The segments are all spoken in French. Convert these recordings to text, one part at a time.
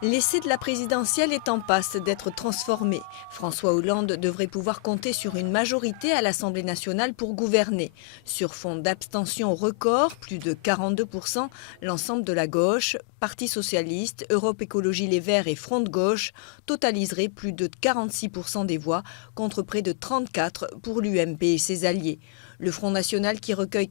L'essai de la présidentielle est en passe d'être transformé. François Hollande devrait pouvoir compter sur une majorité à l'Assemblée nationale pour gouverner. Sur fond d'abstention record, plus de 42%, l'ensemble de la gauche, Parti socialiste, Europe Écologie Les Verts et Front de gauche, totaliserait plus de 46% des voix, contre près de 34% pour l'UMP et ses alliés. Le Front national, qui recueille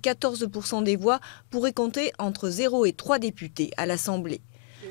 14% des voix, pourrait compter entre 0 et 3 députés à l'Assemblée.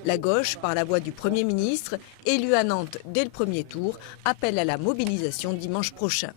La gauche, par la voix du Premier ministre, élu à Nantes dès le premier tour, appelle à la mobilisation dimanche prochain.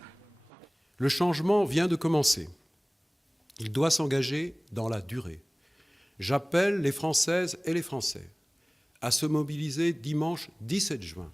Le changement vient de commencer. Il doit s'engager dans la durée. J'appelle les Françaises et les Français à se mobiliser dimanche 17 juin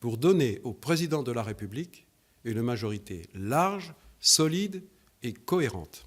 pour donner au président de la République une majorité large, solide et cohérente.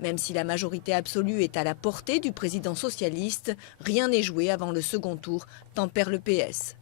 Même si la majorité absolue est à la portée du président socialiste, rien n'est joué avant le second tour, tempère le PS.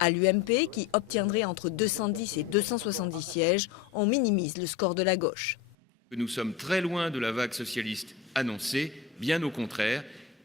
À l'UMP, qui obtiendrait entre 210 et 270 sièges, on minimise le score de la gauche. Nous sommes très loin de la vague socialiste annoncée, bien au contraire.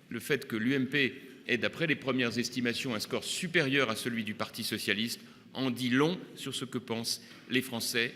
Le fait que l'UMP ait, d'après les premières estimations, un score supérieur à celui du Parti socialiste en dit long sur ce que pensent les Français.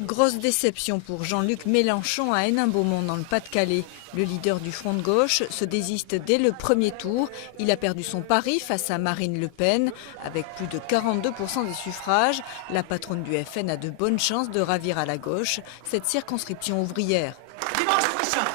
Grosse déception pour Jean-Luc Mélenchon à Hénin-Beaumont dans le Pas-de-Calais. Le leader du Front de gauche se désiste dès le premier tour. Il a perdu son pari face à Marine Le Pen. Avec plus de 42% des suffrages, la patronne du FN a de bonnes chances de ravir à la gauche cette circonscription ouvrière. Dimanche prochain,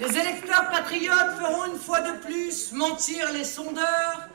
les électeurs patriotes feront une fois de plus mentir les sondeurs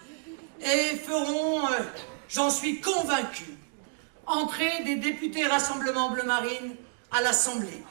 et feront, j'en suis convaincu, entrée des députés Rassemblement Bleu Marine à l'Assemblée.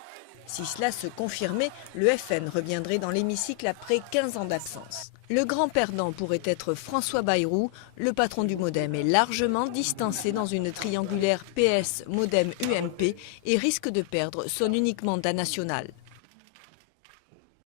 Si cela se confirmait, le FN reviendrait dans l'hémicycle après 15 ans d'absence. Le grand perdant pourrait être François Bayrou. Le patron du Modem est largement distancé dans une triangulaire PS, Modem, UMP et risque de perdre son unique mandat national.